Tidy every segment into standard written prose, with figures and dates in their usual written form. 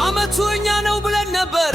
አመቱ እኛ ነው ብለን ነበር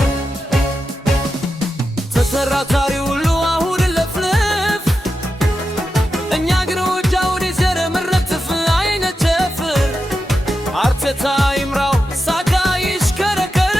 ተሰራ ታሪው ሁሉ አሁን ለፍልፍ እኛ ግን ወጃውን ይዘረ መረትፍ አይነተፍ አርተታ ይምራው ሳካ ይሽከረከር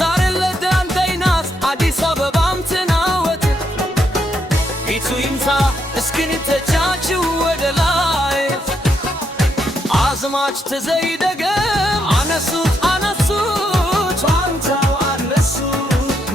ዛሬ ለዳንተይናስ አዲስ አበባም ትናወት ፊቱ ይምታ እስኪን ተቻችው ወደ ላይ አዝማች ተዘይደገም አነሱት አነሱት አንተው አነሱ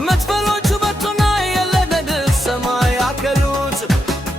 መትፈሎቹ በቶና የለደድ ሰማይ አከሉት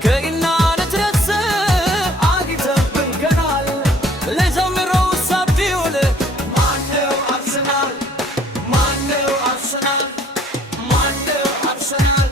ከኢና ነትረስ አጊተብን ከናል ለዘምረው ሳቢውል ማነው አርሰናል ማነው አርሰናል ማነው አርሰናል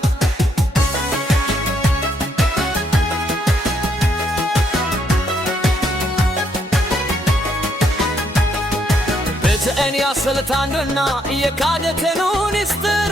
እኔ አሰልታንና የካደተኑን ይስጥር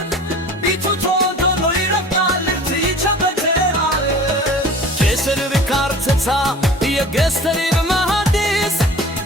ቢቱ ቶሎ ይረፍታል ትይቸበትራል ኬስር ቢካርትታ የገስተሪ በመሐዲስ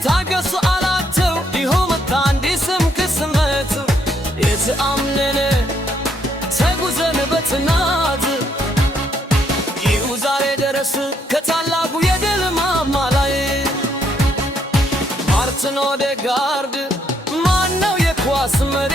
ታገሱ አላተው ይሆመታ እንዲስም ክስመት የተአምነነ ተጉዘን በትናት ይሁ ዛሬ ደረስ ከታላቁ የድል ማማ ላይ ማርቲን ኦዴጋርድ ማነው የኳስ መሪ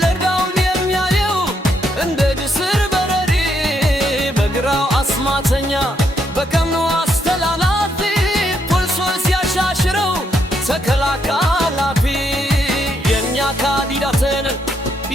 ለዳውን የሚያየው እንደ ድስር በረሪ በግራው አስማተኛ በቀምኑ አስተላላፊ ፑልሶን ሲያሻሽረው ተከላካላፊ የእኛ ካዲዳትን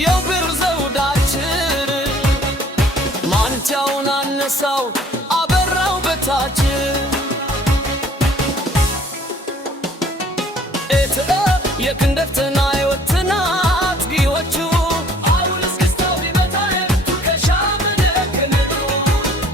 የውብር ዘውዳችን ማንቻውን አነሳው አበራው በታች የክንደፍትና የወትናት ጊዎቹ አሁን እስክስታው ቢመታ የብቱ ከሻመነክንዱ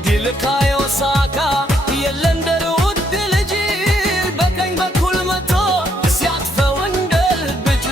ዲልካዮ ሳካ የለንደር ውድ ልጅ በቀኝ በኩል መቶ ሲያጥፈው እንደ ልብጅ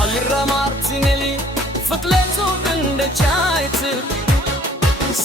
አሊራ ማርቲኔሊ ፍጥለቱ እንደ ቻይት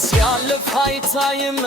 ሲያልፍ አይታይም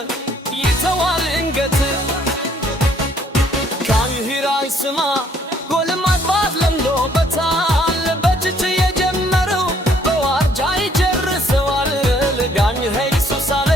ይተዋል እንገት ካሚሂራይ ስማ ጎልማት ባትለምዶ በታል በችች የጀመረው በዋርጃ ይጨርሰዋል ልጋኝ ሄይሱ ሳለ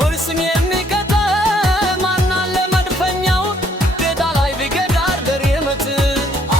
ፖሊስን የሚቀጠ ማናለ መድፈኛው ዴታ ላይ ቢገዳርደር የመት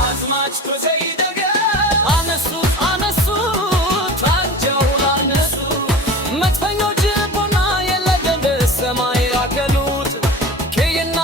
አዝማች ተዘይደገ አነሱት አነሱት አንጃው አነሱ መድፈኞች ቦና የለደንደ ሰማይ ያገሉት ከየና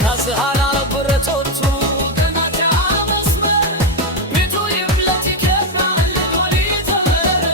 ከስሃላ ብረቶቹ ገናታ መስመር ቢቱ ይብለት ይከፋል ወሊተመረ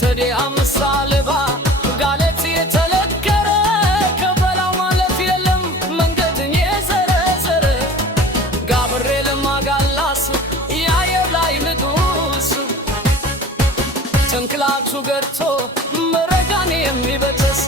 ተዲ አምሳልባ ጋለት የተለከረ ከበላው ማለት የለም መንገድን የዘረዘረ ጋብርኤል ማጋላስ ያየው ላይ ንጉስ ጭንቅላቱ ገርቶ መረጋን የሚበተስ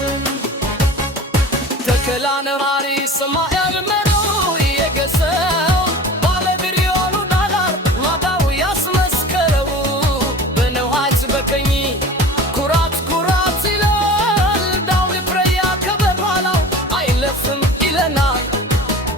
ተከላነራሪ ሰማያዊ መሮ የገሰው ባለቢሊዮኑ ዶላር ማዳው ያስመስከረው በነዋት በቀኝ ኩራት ኩራት ይላል ዳው ፍሬያ ከበኋላው አይለፍም ይለናል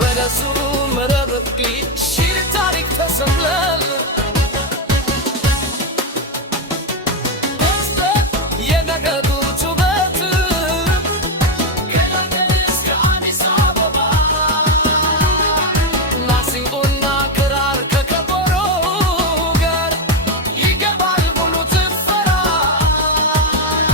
በለሱ መረብቂ ሺህ ታሪክ ተሰምለል የነገዱ ጩበት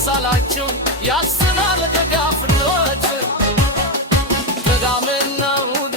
ሳላችሁ ያስናል ከጋፍሎት ቅዳሜና እሑድ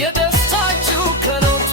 የደስታችሁ ቀኖች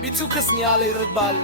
ቢቱ ክስኒ ያለ ይርባል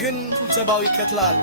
ግን ተባው ይከትላል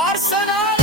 አርሰናል